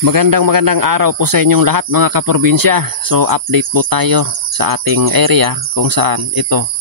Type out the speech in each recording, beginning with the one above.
Magandang araw po sa inyong lahat mga kaprobinsya. So update po tayo sa ating area kung saan ito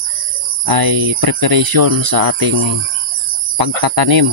ay preparation sa ating pagtatanim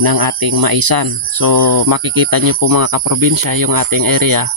ng ating maisan. So makikita nyo po mga kaprobinsya yung ating area,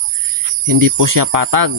hindi po siya patag.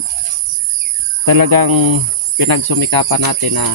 Talagang pinagsumikapan natin na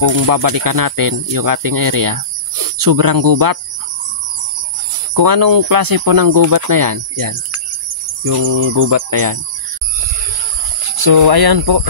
kung babalikan natin yung ating area, sobrang gubat. Kung anong klase po ng gubat na yan, yan. Yung gubat na yan. So, ayan po.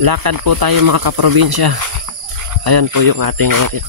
Lakad po tayo mga kaprobinsya. Ayan po yung ating area.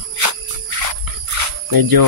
Medyo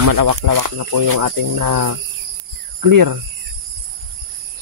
malawak-lawak na po yung ating na clear.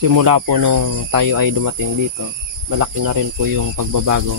Simula po nung tayo ay dumating dito, malaki na rin po yung pagbabago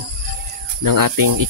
ng ating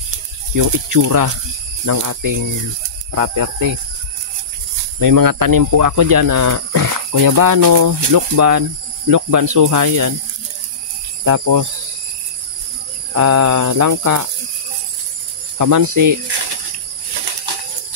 yung itsura ng ating property. May mga tanim po ako dyan na kuyabano, lukban suhay yan. Tapos langka, kamansi.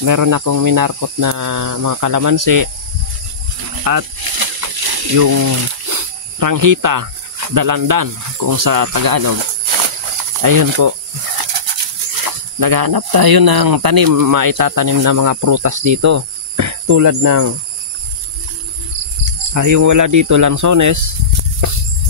Meron akong minarkot na mga kalamansi at yung ranghita, dalandan kung sa Tagalog. Ayun po. Naghanap tayo ng tanim, maitatanim na mga prutas dito. Tulad ng yung wala dito, lansones,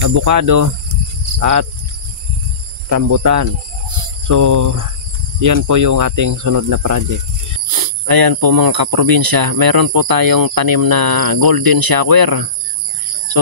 avocado at rambutan. So yan po yung ating sunod na project. Ayan po mga kaprobinsya, meron po tayong tanim na golden shower. So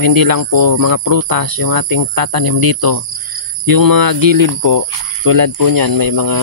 hindi lang po mga prutas yung ating tatanim dito, yung mga gilid po tulad po niyan, may mga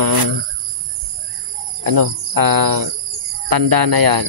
tanda na yan.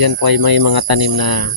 Yan po ay may mga tanim na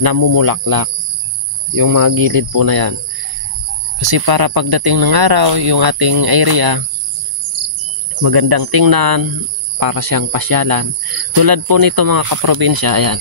namumulaklak. Yung mga gilid po na yan. Kasi para pagdating ng araw, yung ating area magandang tingnan, para siyang pasyalan. Tulad po nito mga kaprobinsya, ayan.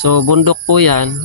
So bundok po yan.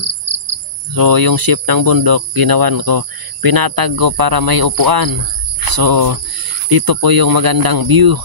So yung shape ng bundok, ginawan ko, pinatag ko para may upuan. So dito po yung magandang view.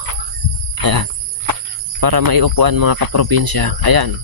Ayan. Para may upuan mga kaprobinsya. Ayan,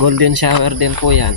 golden shower din po yan.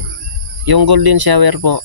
Yung golden shower po,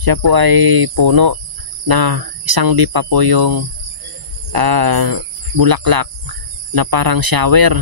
siya po ay puno na isang lipa po yung bulaklak na parang shower.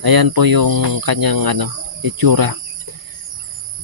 Ayan po yung kanyang itsura.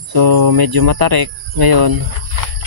So medyo matarik. Ngayon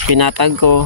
pinatag ko.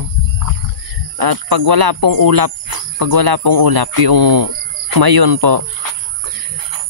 At pag wala pong ulap, yung mayon po,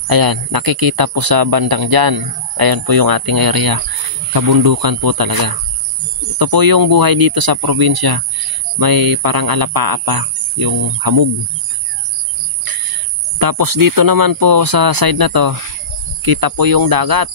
ayan, nakikita po sa bandang dyan. Ayan po yung ating area. Kabundukan po talaga. Ito po yung buhay dito sa probinsya. May parang alapa-apa yung hamog. Tapos dito naman po sa side na to, kita po yung dagat.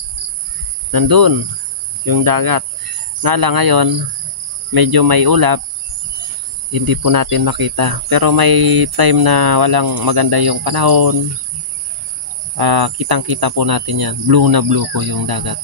Nandun, yung dagat. Nga lang ngayon, medyo may ulap. Hindi po natin makita. Pero may time na walang maganda yung panahon. Kitang-kita po natin yan. Blue na blue po yung dagat.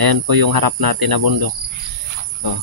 Ayan po yung harap natin na bundok. Oh.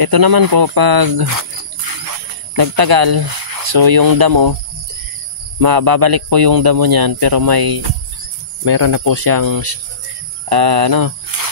Ito naman po pag nagtagal, so yung damo, mababalik po yung damo niyan, pero mayroon na po siyang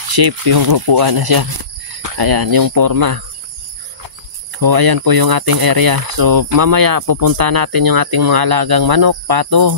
shape, yung upuan na siya. Ayan, yung forma. So ayan po yung ating area. So mamaya pupunta natin yung ating mga alagang manok, pato.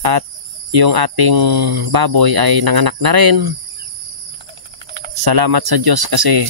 At yung ating baboy ay nanganak na rin. Salamat sa Diyos kasi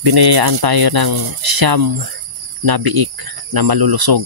binayaan tayo ng siyam na biik na malulusog.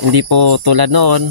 Hindi po tulad noon,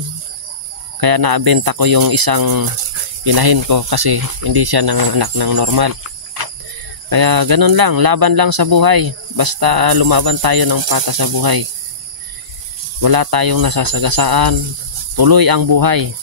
kaya naabenta ko yung isang inahin ko kasi hindi siya nanganak ng normal. Kaya ganun lang, laban lang sa buhay. Basta lumaban tayo ng pata sa buhay. Wala tayong nasasagasaan. Tuloy ang buhay.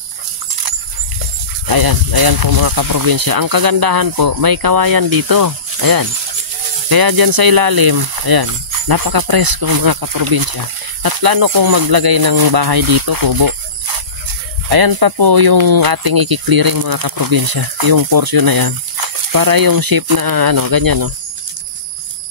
Ayan po mga kaprobinsya. Ang kagandahan po, may kawayan dito. Ayan. Kaya dyan sa ilalim, ayan, napaka-presko mga kaprobinsya. At plano kong maglagay ng bahay dito, kubo. Ayan pa po yung ating iki-clearing mga kaprobinsya. Yung portion na yan. Para yung shape na ganyan, no.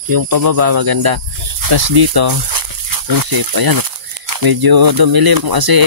Yung pababa maganda. Tapos dito, yung shape, ayan, medyo dumilim kasi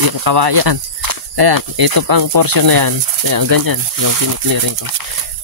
yung kawayan. Ayan, ito pang portion na yan. Ayan, ganyan, yung kiniklearing ko.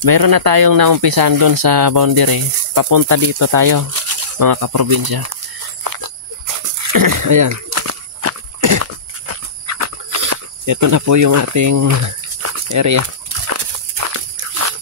Meron na tayong naumpisan doon sa boundary. Papunta dito tayo, mga kaprobinsya. Ayan. Ito na po yung ating area.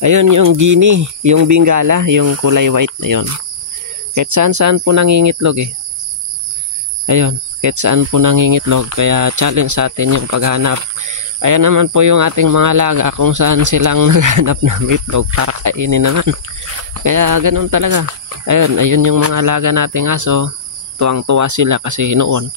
Ayun, yung Guinea, yung Bingala, yung kulay white na yun. Kahit saan po nangingitlog eh. Ayun, kahit saan po nangingitlog. Kaya challenge sa atin yung paghanap. Ayan naman po yung ating mga alaga kung saan silang naghanap ng itlog para kainin naman. Kaya ganun talaga. Ayun yung mga alaga nating aso. Tuwang-tuwa sila kasi noon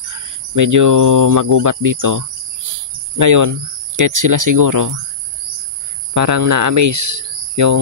medyo magubat dito. Ngayon, kahit sila siguro parang na-amaze yung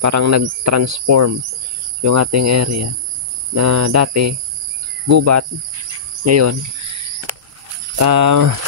parang nag-transform yung ating area na dati gubat, ngayon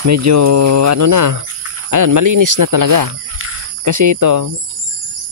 medyo ano na, ayun, malinis na talaga kasi ito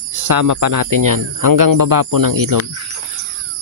sama pa natin yan hanggang baba po ng ilog.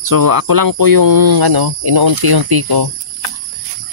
So ako lang po yung ano, inuunti-unti ko,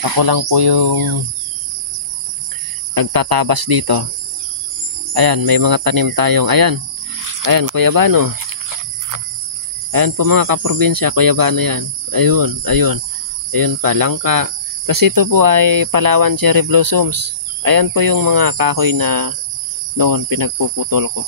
ako lang po yung nagtatabas dito. Ayan, may mga tanim tayong, ayan Kuya Bano. Ayan po mga kaprobinsya, Kuya Bano yan. Ayun pa, langka. Kasi ito po ay Palawan cherry blossoms. Ayan po yung mga kahoy na noon pinagpuputol ko.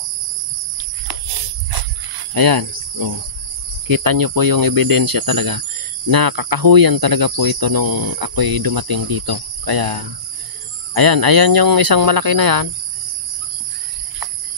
Ayan. Oh. Kita nyo po yung ebidensya talaga. Nakakahuyan talaga po ito nung ako'y dumating dito. Kaya, ayan yung isang malaki na yan.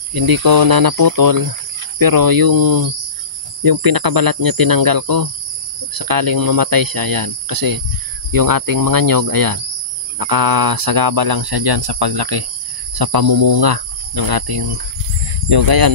Hindi ko na naputol. Pero yung pinakabalat niya tinanggal ko. Sakaling mamatay siya, ayan. Kasi yung ating mga nyog, ayan. Nakasagaba lang siya dyan sa paglaki. Sa pamumunga ng ating nyog. Ayan,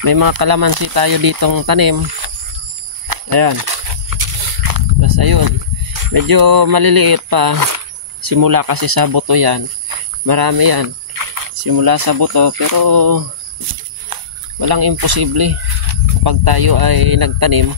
may mga kalamansi tayo ditong tanim. Ayan. Tapos ayun. Medyo maliliit pa. Simula kasi sa buto yan. Marami yan. Simula sa buto. Pero walang imposible. Kapag tayo ay nagtanim,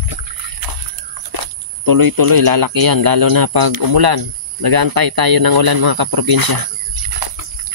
tuloy-tuloy lalaki yan. Lalo na pag umulan. Nag-aantay tayo ng ulan mga kaprobinsya.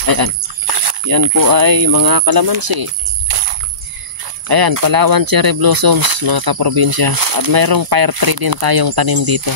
Ayan. Yan po ay mga kalamansi. Ayan, Palawan cherry blossoms mga kaprobinsya. At mayroong fire tree din tayong tanim dito.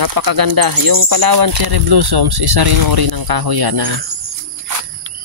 Napakaganda. Yung Palawan cherry blossoms, isa rin uri ng kahoy yan na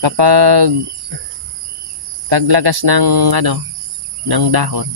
kapag taglagas ng ng dahon,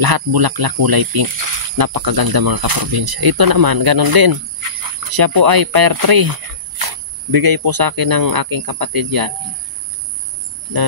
lahat bulaklak kulay pink. Napakaganda mga kaprobinsya. Ito naman, ganun din. Siya po ay fire tree. Bigay po sa akin ng aking kapatid yan. Na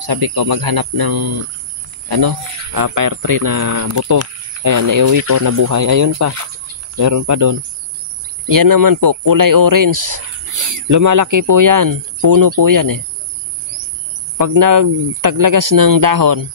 sabi ko maghanap ng fire tree na buto. Ayan, naiuwi ko, nabuhay. Ayun pa. Meron pa doon. Yan naman po, kulay orange. Lumalaki po yan. Puno po yan eh. Pag nagtaglagas ng dahon,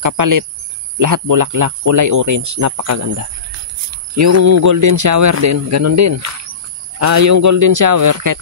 kapalit, lahat bulaklak, kulay orange. Napakaganda. Yung golden shower din, ganun din. Yung golden shower, kahit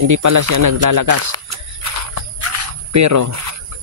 hindi pala siya naglalagas. Pero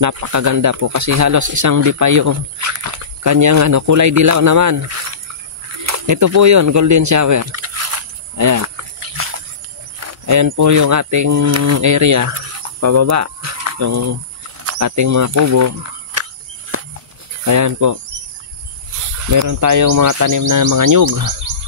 napakaganda po kasi halos isang di pa yung kanyang kulay dilaw naman. Ito po yun, golden shower. Ayan. Ayan po yung ating area. Pababa. Yung ating mga kubo. Ayan po. Meron tayong mga tanim na mga nyug.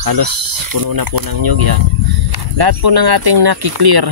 Halos puno na po ng nyug yan. Lahat po ng ating nakiklear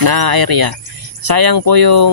na area. Sayang po yung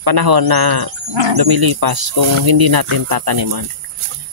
panahon na lumilipas kung hindi natin tataniman.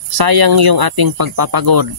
Sayang yung ating pagpapagod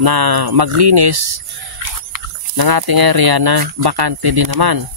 na maglinis ng ating area na bakante din naman.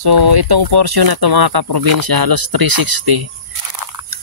So itong portion na ito mga kaprobinsya, halos 360,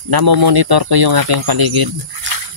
namomonitor ko yung aking paligid.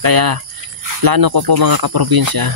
Kaya plano ko po mga kaprobinsya,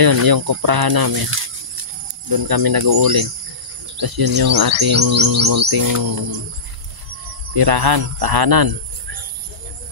ayun yung kuprahan namin, doon kami nag-uuling. Tapos yun yung ating munting tirahan, tahanan.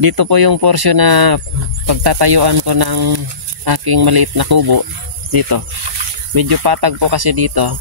Dito po yung portion na pagtatayuan ko ng aking maliit na kubo. Dito. Medyo patag po kasi dito.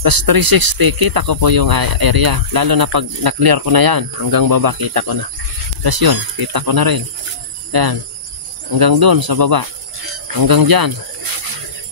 Tapos 360, kita ko po yung area. Lalo na pag na-clear ko na yan. Hanggang baba, kita ko na. Tapos yun, kita ko na rin. Ayan. Hanggang doon sa baba. Hanggang dyan.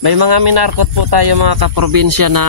May mga minarkot po tayo mga kaprobinsya na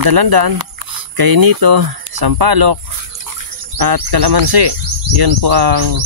dalandan, kainito, sampalok, at kalamansi. Yun po ang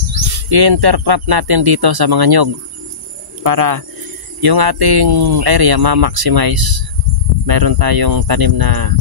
i-intercrop natin dito sa mga nyog para yung ating area ma-maximize. Meron tayong tanim na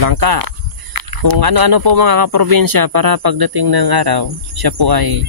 langka. Kung ano-ano po mga kaprobinsya para pagdating ng araw, siya po ay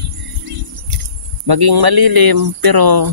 maging malilim pero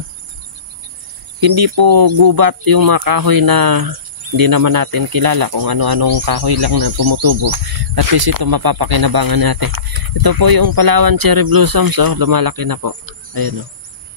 hindi po gubat yung mga kahoy na hindi naman natin kilala kung ano-anong kahoy lang na tumutubo. At least ito mapapakinabangan natin. Ito po yung Palawan cherry blossoms, lumalaki na po. Ayan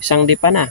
isang dipa na.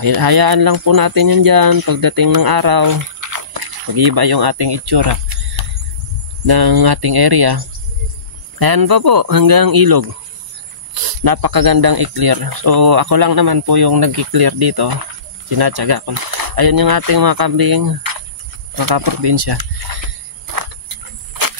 Hayaan lang po natin yun dyan. Pagdating ng araw, mag-iba yung ating itsura ng ating area. Ayan pa po hanggang ilog. Napakagandang i-clear. So ako lang naman po yung nag-i-clear dito. Sinatsaga ko. Ayun yung ating mga kambing, mga kaprobinsya.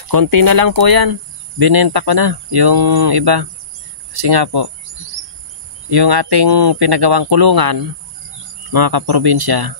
Konti na lang po yan. Binenta ko na yung iba. Kasi nga po, yung ating pinagawang kulungan, mga kaprobinsya,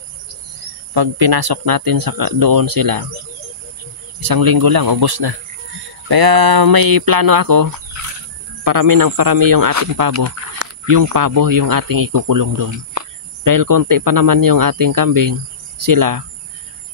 pag pinasok natin doon sila, isang linggo lang, ubos na. Kaya may plano ako, parami ng parami yung ating pabo. Yung pabo, yung ating ikukulong doon. Dahil konti pa naman yung ating kambing, sila,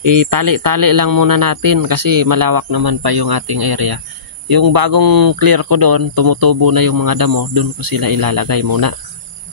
itali-tali lang muna natin kasi malawak naman pa yung ating area. Yung bagong clear ko doon, tumutubo na yung mga damo, doon ko sila ilalagay muna.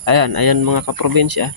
Ayan mga kaprobinsya.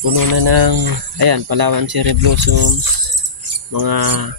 Puno na ng, Palawan cherry blossoms, mga,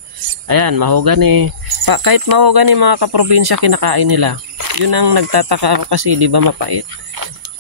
mahogany. Kahit mahogany mga kaprobinsya, kinakain nila. Yun ang nagtataka ako kasi, di ba mapait?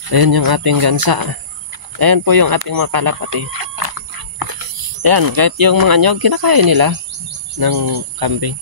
Ayan yung ating gansa. Ayan po yung ating mga kalapati. Ayan, kahit yung mga nyog, kinakain nila ng kambing.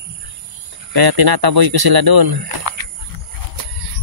Kaya tinataboy ko sila doon.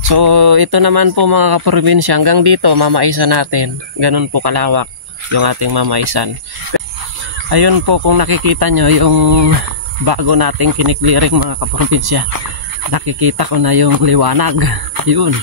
So, ito naman po mga kaprobinsya, hanggang dito, mamaisan natin. Ganun po kalawak yung ating mamaisan. Ayun po, kung nakikita nyo, yung bago nating kiniklearing mga kaprobinsya, nakikita ko na yung liwanag. Yun.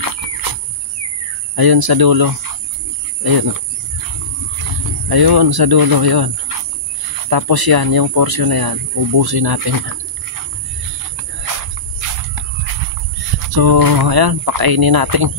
Ayun sa dulo. Ayun. Ayun sa dulo, yun. Tapos yan, yung portion na yan, ubusin natin yan. So, ayan, pakainin natin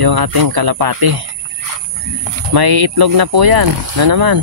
yung ating kalapati. May itlog na po yan. Na naman.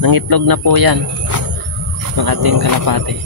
Nang itlog na po yan. Ng ating kalapati.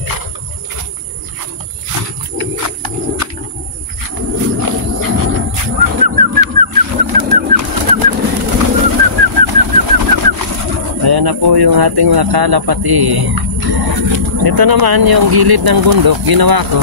Ayan na po yung ating mga kalapati. Ito naman yung gilid ng bundok. Ginawa ko.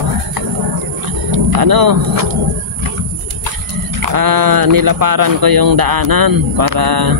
Nilaparan ko yung daanan para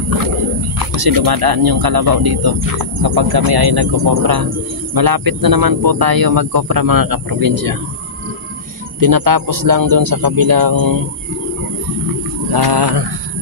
kasi dumadaan yung kalabaw dito kapag kami ay nagkopra. Malapit na naman po tayo magkopra mga kaprobinsya. Tinatapos lang doon sa kabilang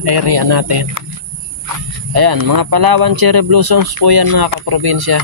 area natin. Ayan, mga Palawan cherry blossoms po yan mga kaprobinsya.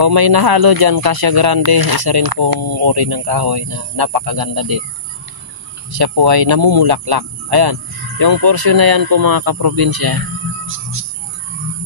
O may nahalo dyan, Cassia Grande, isa rin pong uri ng kahoy na napakaganda din. Siya po ay namumulaklak. Ayan, yung portion na yan po mga kaprobinsya.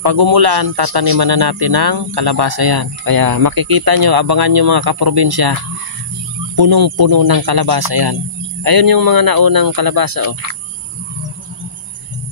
Pag umulan, tataniman na natin ng kalabasa yan. Kaya makikita nyo, abangan nyo mga kaprobinsya, punong-puno ng kalabasa yan. Ayun yung mga naunang kalabasa.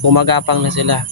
Gumagapang na sila.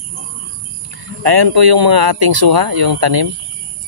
Ayan po yung mga ating suha, yung tanim.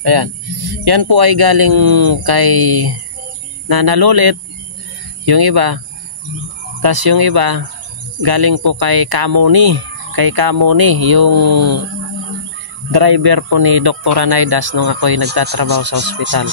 Ayan. Yan po ay galing kay Nanalulit, yung iba. Tas yung iba, galing po kay Kamoni. Kay Kamoni, yung driver po ni Dr. Anaidas nung ako ay nagtatrabaho sa ospital.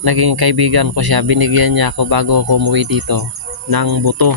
Naging kaibigan ko siya. Binigyan niya ako bago ako umuwi dito ng buto.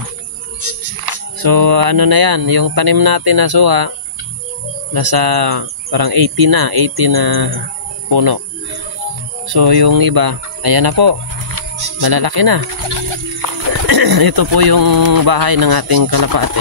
So ano na yan, yung tanim natin na suha, nasa parang 80 na puno. So yung iba, ayan na po, malalaki na. Ito po yung bahay ng ating kalapate.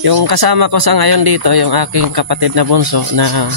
Yung kasama ko sa ngayon dito, yung aking kapatid na bunso na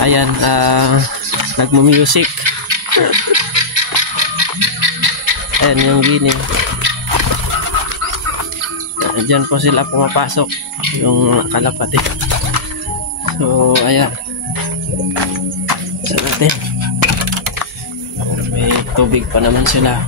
ayan, nagmu-music. Ayan yung gini. Diyan po sila pumapasok, yung kalapati. So, ayan. Sa natin. May tubig pa naman sila.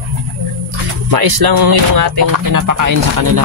Mais lang yung ating pinapakain sa kanila.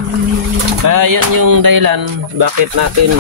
Kaya yan yung dahilan bakit natin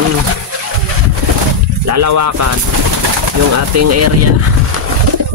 lalawakan yung ating area.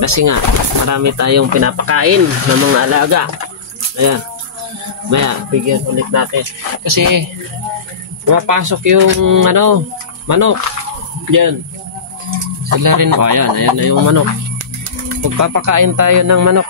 Kasi nga, marami tayong pinapakain ng mga alaga. Ayan. Maya, bigyan ulit natin. Kasi, pumapasok yung, manok. Yan. Sila rin po. Ayan, ayan na yung manok. Magpapakain tayo ng manok.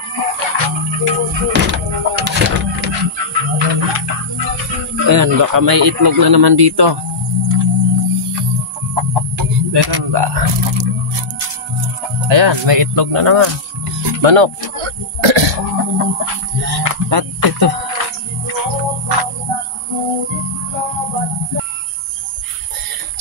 Ayan, baka may itlog na naman dito. Meron ba? Ayan, may itlog na naman. Manok. At ito.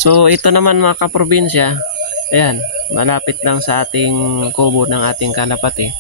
So, ito naman mga kaprobinsya. Ayan, malapit lang sa ating kubo ng ating kalapati.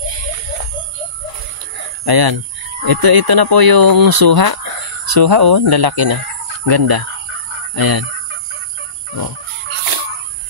Ayan. Ito na po yung suha. Suha, oh, lalaki na. Ganda. Ayan. Oh.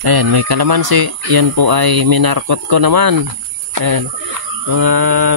Ayan, may kalamansi. Yan po ay minarkot ko naman. Ayan. Mga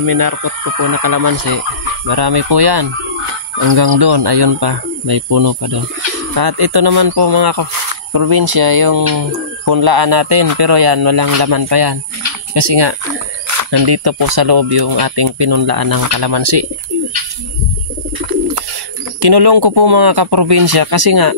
minarkot ko po na kalamansi. Marami po yan. Hanggang doon. Ayun pa. May puno pa doon. At ito naman po mga probinsya, yung punlaan natin. Pero yan, walang laman pa yan. Kasi nga, nandito po sa loob yung ating pinunlaan ng kalamansi. Kinulong ko po mga kaprobinsya kasi nga,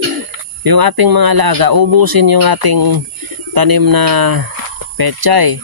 yung ating mga alaga, ubusin yung ating tanim na pechay.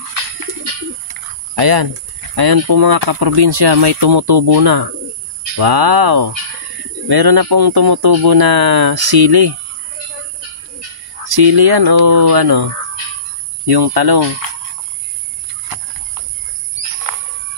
Ayan. Ayan po mga kaprobinsya, may tumutubo na. Wow! Meron na pong tumutubo na sili. Sili yan o yung talong.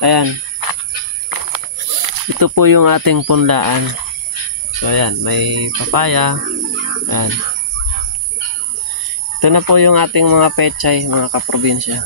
Ayan. Ito po yung ating punlaan. So ayan, may papaya. Ayan. Ito na po yung ating mga pechay, mga kaprobinsya.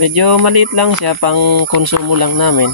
Medyo maliit lang siya, pang konsumo lang namin.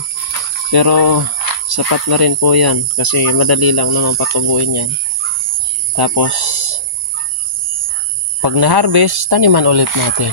Pero sapat na rin po yan kasi madali lang naman patubuin yan. Tapos pag na-harvest, taniman ulit natin.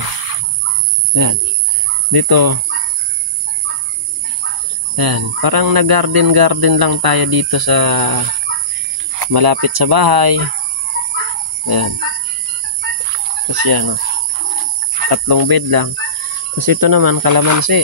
Ayan. Dito. Ayan. Parang nag-garden lang tayo dito sa malapit sa bahay. Ayan. Kasi ano, 3 bed lang. Kasi ito naman, kalamansi.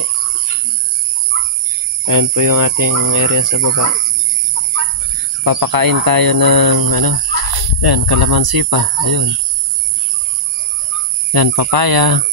Ayan po yung ating area sa baba. Papakain tayo ng ayan, kalamansi pa. Ayun. Ayan, papaya.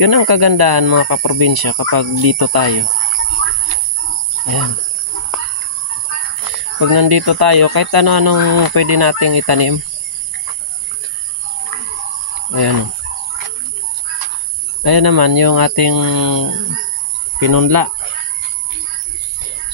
Yun ang kagandahan mga kaprobinsya kapag dito tayo. Ayan. Pag nandito tayo, kahit ano-anong pwede nating itanim. Ayan. Ayan naman yung ating pinunla.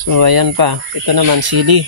So ayan pa. Ito naman sili.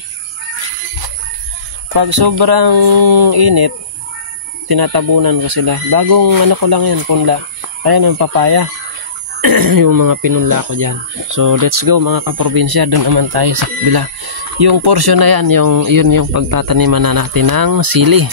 Pag sobrang init, tinatabunan ko sila. Bagong ko lang yan, punla. Ayan ang papaya. Yung mga pinunla ko dyan. So let's go mga kaprobinsya. Doon naman tayo sa kabila. Yung portion na yan, yun yung pagtataniman na natin ng sili.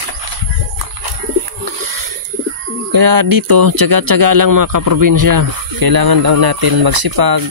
Kaya dito, tsaga-tsaga lang mga kaprobinsya. Kailangan daw natin magsipag,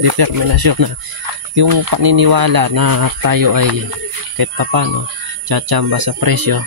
determinasyon na yung paniniwala na tayo ay kahit pa paano tsatsamba sa presyo.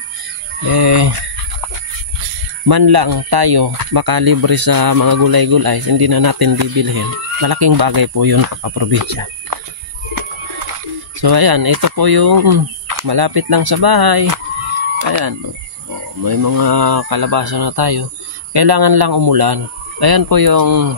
Man lang tayo makalibre sa mga gulay-gulay, hindi na natin bibilhin. Malaking bagay po yun mga kaprobinsya. So ayan, ito po yung malapit lang sa bahay. Ayan. May mga kalabasa na tayo. Kailangan lang umulan. Ayan po yung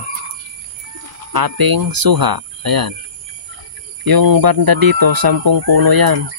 ating suha. Ayan. Yung banda dito, 10 puno yan.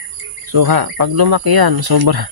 Suha. Pag lumaki yan, sobra.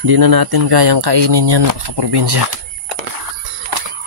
Hindi na natin kayang kainin yan sa probinsya.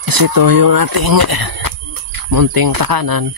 Kasi ito yung ating munting takanan.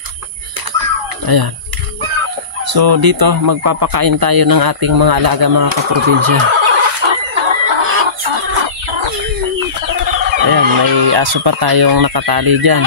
Ayan. So dito, magpapakain tayo ng ating mga alaga mga kaprobinsya. Ayan, may aso pa tayong nakatali dyan.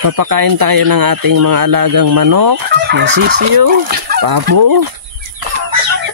Papakain tayo ng ating mga alagang manok, na sisiyo, pabo.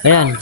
Ayan,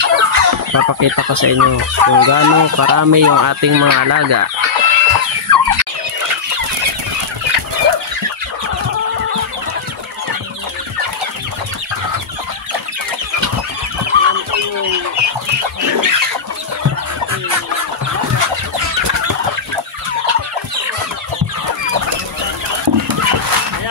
papakita ko sa inyo kung gaano karami yung ating mga alaga.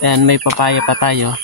Ayan, may papaya pa tayo.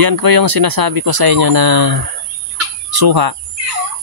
Yan po yung sinasabi ko sa inyo na suha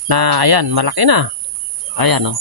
na ayan, malaki na. Ayan o.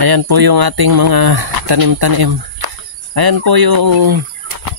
Ayan po yung ating mga tanim-tanim. Ayan po yung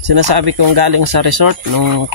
sinasabi kong galing sa resort nung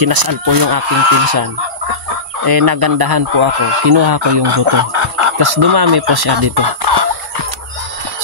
kinasal po yung aking pinsan. Eh, nagandahan po ako. Kinuha ko yung buto. Tapos dumami po siya dito.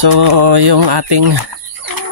So, yung ating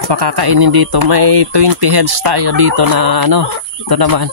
pakakainin dito, may 20 heads tayo dito na ano, ito naman.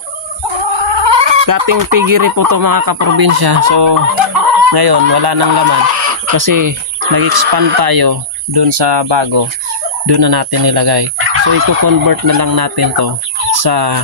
Dating pigiri po to mga kaprobinsya. So, ngayon, wala nang laman. Kasi, nag-expand tayo dun sa bago. Dun na natin nilagay. So, i-convert na lang natin to sa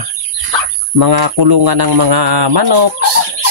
mga kulungan ng mga manok,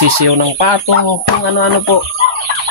sisiyo ng pato, kung ano-ano po.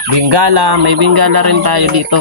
Bingala, may bingala rin tayo dito.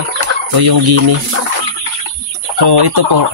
O yung gini. So, ito po.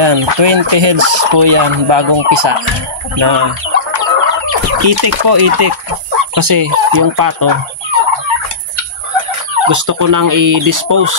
Ayan, 20 heads po yan, bagong pisa. Na itik po, itik. Kasi yung pato, gusto ko nang i-dispose.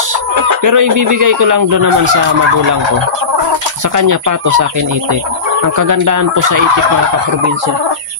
Pero ibibigay ko lang doon naman sa magulang ko. Sa kanya pato, sa akin itik. Ang kagandahan po sa itik mga kaprobinsya,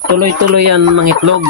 tuloy-tuloy yan mangitlog.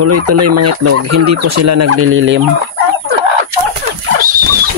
Tuloy-tuloy mangitlog. Hindi po sila naglililim.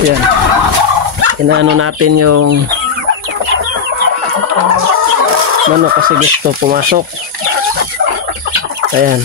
Yan. Inaano natin yung manok kasi gusto pumasok. Ayan.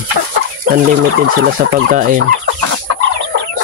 Unlimited sila sa pagkain.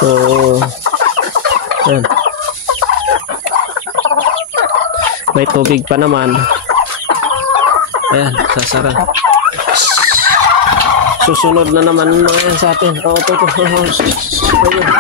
So, ayan. May tubig pa naman. Ayan, sasara. Susunod na naman mga yan sa atin. Oh, ito. Ayan.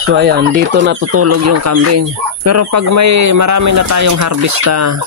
So ayan, dito natutulog yung kambing. Pero pag may marami na tayong harvest na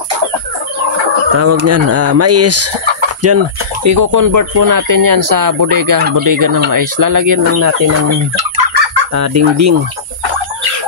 tawag niyan, mais, diyan i-convert po natin yan sa bodega ng mais. Lalagyan lang natin ng dingding.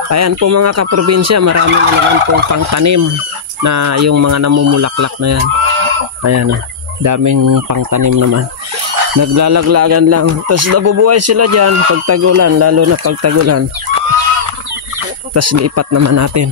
Ayan po mga kaprobinsya, marami na naman pong pangtanim na yung mga namumulaklak na yan. Ayan, daming pangtanim naman. Naglalaglagan lang. Tapos nabubuhay sila dyan pag tagulan, lalo na pag tagulan. Tapos lipat naman natin.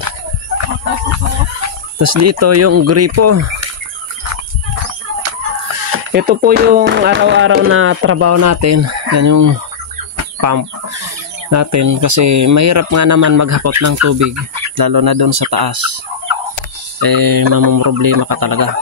Tapos dito yung gripo. Ito po yung araw-araw na trabaho natin. Yan yung pump natin. Kasi mahirap nga naman maghakot ng tubig. Lalo na doon sa taas. Eh, mamumroblema ka talaga.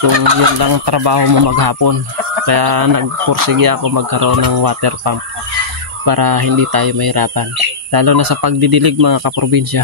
Kung yun lang trabaho mo maghapon. Kaya nagpursige ako magkaroon ng water pump. Para hindi tayo mahirapan. Lalo na sa pagdidilig mga kaprobinsya.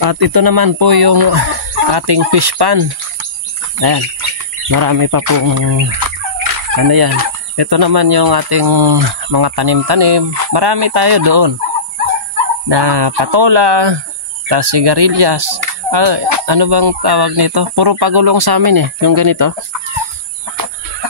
At ito naman po yung ating fish pan. Ayan. Marami pa pong ano yan. Ito naman yung ating mga tanim-tanim. Marami tayo doon. Na patola, tas sigarilyas. Ano bang tawag nito? Puro pagulong sa amin eh. Yung ganito.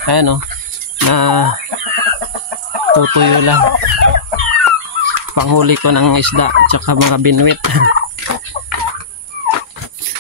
Ayan o. Na tutuyo lang. panghuli ko ng isda tsaka mga binwit.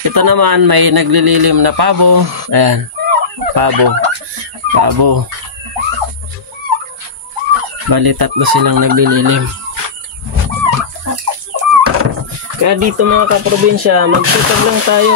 Ito naman may naglililim na pabo. Ayan, pabo. Bali 3 silang naglililim. Kaya dito mga kaprobinsya, magsipag lang tayo.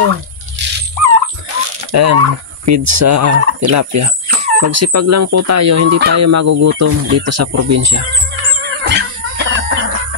Ayan, feed sa tilapia. Magsipag lang po tayo, hindi tayo magugutom dito sa probinsya.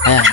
Ayan.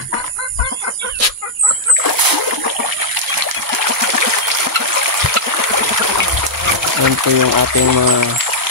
Ayan po yung ating mga...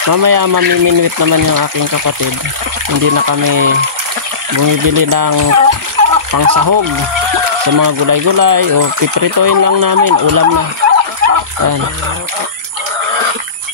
Mamaya mamiminwit naman yung aking kapatid. Hindi na kami bumibili ng pangsahog sa mga gulay-gulay o pipritoin lang namin, ulam na. Ayan.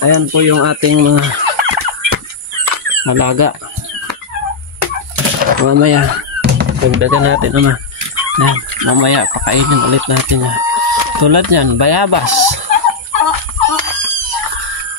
Ayan po yung ating mga alaga. Mamaya dagdagan natin naman. Ayan. Mamaya pakainin ulit natin yan. Tulad yan, bayabas.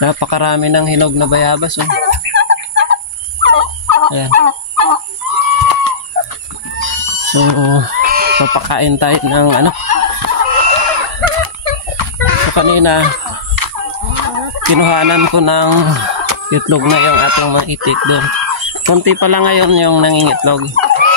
Napakarami ng hinog na bayabas. Oh. Ayan. So, papakain tayo ng ano. So, kanina, kinuhanan ko ng itlog na yung ating mga itik doon. Konti pa lang ngayon yung nangingitlog.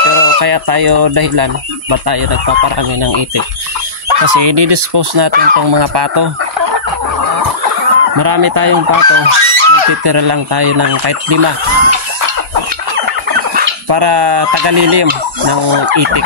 Pero kaya tayo dahilan, ba tayo nagpaparami ng itik? Kasi i-dispose natin itong mga pato. Marami tayong pato. Magtitira lang tayo ng kahit 5 para tagalilim ng itik.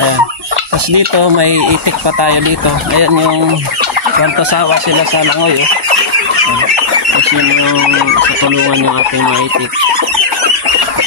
Ayan. Tapos dito may itik pa tayo dito. Ayan yung wantosawa sila sa langoy. Tapos yun yung sa tulungan yung ating mga itik.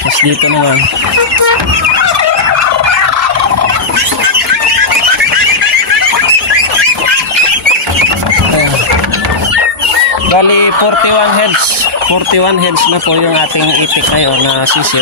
Tapos dito naman bali 41 heads na po yung ating itik ngayon na sisiw.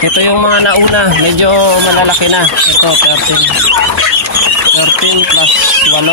Ito yung mga nauna, medyo malalaki na. Ito 13 plus 8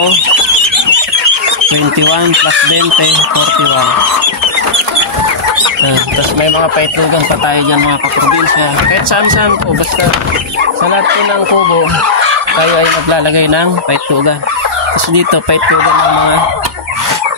21 plus 20 41. Tapos may mga paitlugan pa tayo dyan mga kaprobinsya. Kahit saan po, basta sa lahat po ng kubo tayo ay naglalagay ng paitlugan. Tapos dito paitlugan ng mga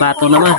pato naman.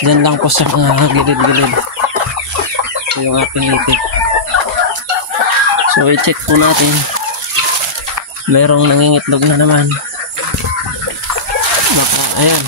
Diyan lang po sa mga gilid-gilid. Ito yung ating itik. So i-check po natin. Merong nangingitlog na naman. Baka, ayan.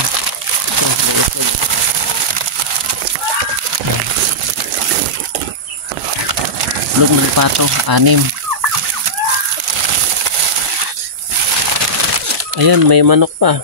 Itlog ng pato, 6. Ayan, may manok pa.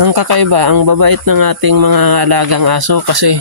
Ang kakaiba, ang babait ng ating mga alagang aso kasi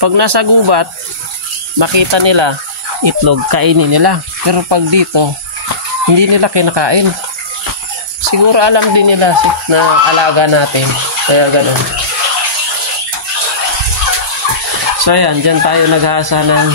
pag nasa gubat, makita nila itlog, kainin nila. Pero pag dito, hindi nila kinakain. Siguro alam din nila na alaga natin. Kaya ganun. So ayan, dyan tayo naghahasa ng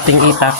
ating itak.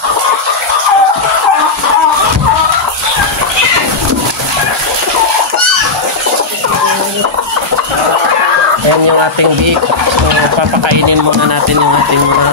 Ayan yung ating biik. So, papakainin muna natin yung ating mga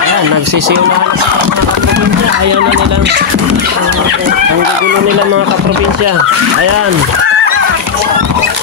ayan, nagsisiw na sa mga kaprobinsya. Ayaw na nilang ang gugulo nila mga kaprobinsya. Ayan.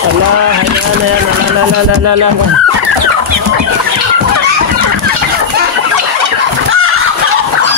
Ayan. Alala.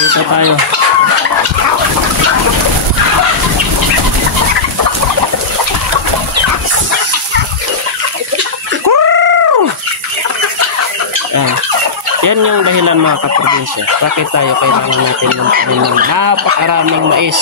Dito tayo. Yan yung dahilan mga kaprobinsya. Bakit tayo kailangan natin ng napakaraming mais.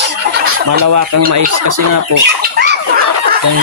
Malawakang mais kasi nga po dahil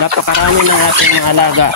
napakarami ng ating mga alaga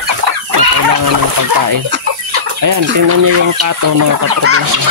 na kailangan ng pagkain. Ayan, tingnan nyo yung pato mga kaprobinsya.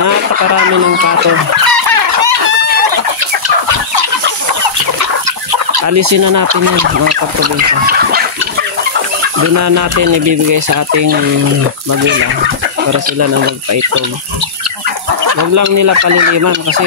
Napakarami ng pato. Alisin na natin yan mga kaprobinsya. doon na natin ibibigay sa ating magulang para sila nang magpaitog. Huwag lang nila paliliman kasi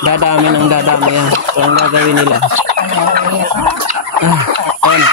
dadami ng dadami yan. So, ang gagawin nila. Ayan.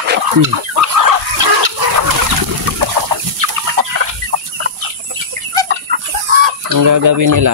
Ang gagawin nila,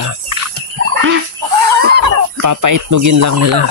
papaitlogin lang nila.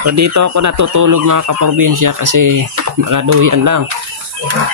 So, dito ako natutulog mga kaprobinsya kasi nakaduyan lang.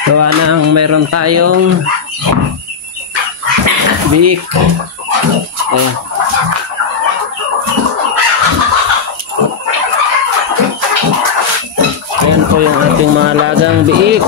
Gawa nang meron tayong biik. Ayan. Ayan po yung ating mga lagang biik.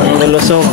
Ang lulusog.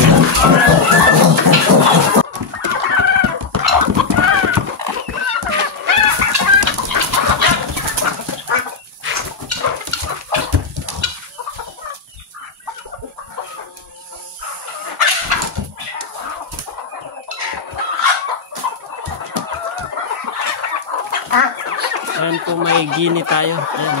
Ayan po, may gini tayo. Ayan.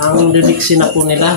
Ang liliksi na po nila.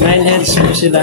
Nine heads po sila.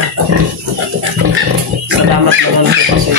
Salamat naman po kasi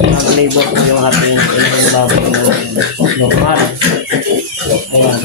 nag-labor po yung ating labor na normal. Ayan.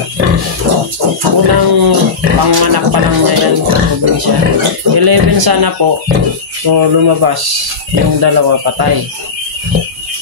Unang panganak pa lang niya yan. 11 sana po. So lumabas yung dalawa patay.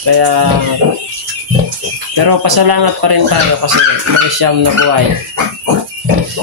Kaya pero pasalamat pa rin tayo kasi may siyam na buhay.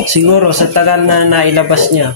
Siguro sa tagal na nailabas niya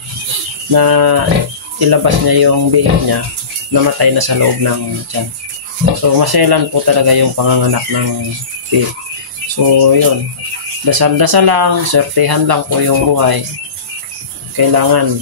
yung biik niya, namatay na sa loob ng tiyan. So maselan po talaga yung panganganak ng biik. So yun, dasal-dasal lang, swertehan lang po yung buhay. Kailangan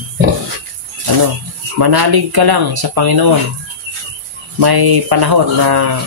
manalig ka lang sa Panginoon. May panahon na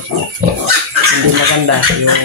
hindi maganda yung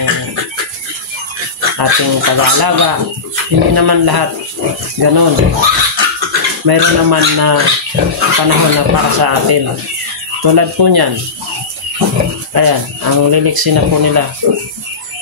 ating pag-aalaga. Hindi naman lahat ganon. Mayroon naman na panahon na para sa atin. Tulad po niyan. Ayan, ang liliksi na po nila.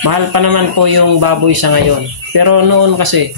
Mahal pa naman po yung baboy sa ngayon. Pero noon kasi,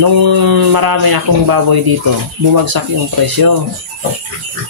nung marami akong baboy dito, bumagsak yung presyo.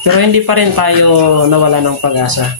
Pero hindi pa rin tayo nawala ng pag-asa.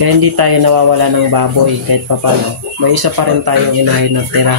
Kaya hindi tayo nawawala ng baboy kahit papano. May isa pa rin tayong inahin na tira.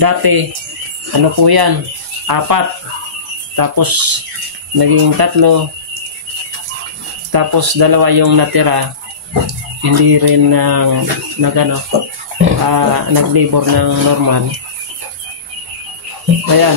Dati, po yan? 4. Tapos, naging 3. Tapos, 2 yung natira. Hindi rin nag-labor ng normal. Ayan.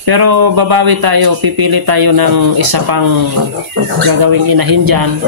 Pero babawi tayo, pipili tayo ng isa pang gagawing inahin dyan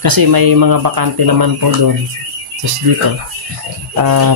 kasi may mga bakante naman po doon. Tapos dito,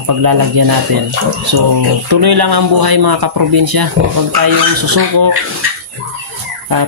paglalagyan natin. So, tuloy lang ang buhay mga kaprobinsya. Huwag tayong susuko.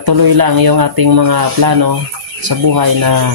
Tuloy lang yung ating mga plano sa buhay na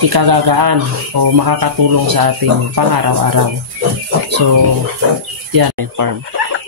ikagagaan o makakatulong sa ating pang-araw-araw. So, yan. Farm.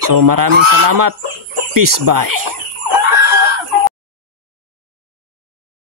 So, maraming salamat. Peace, bye.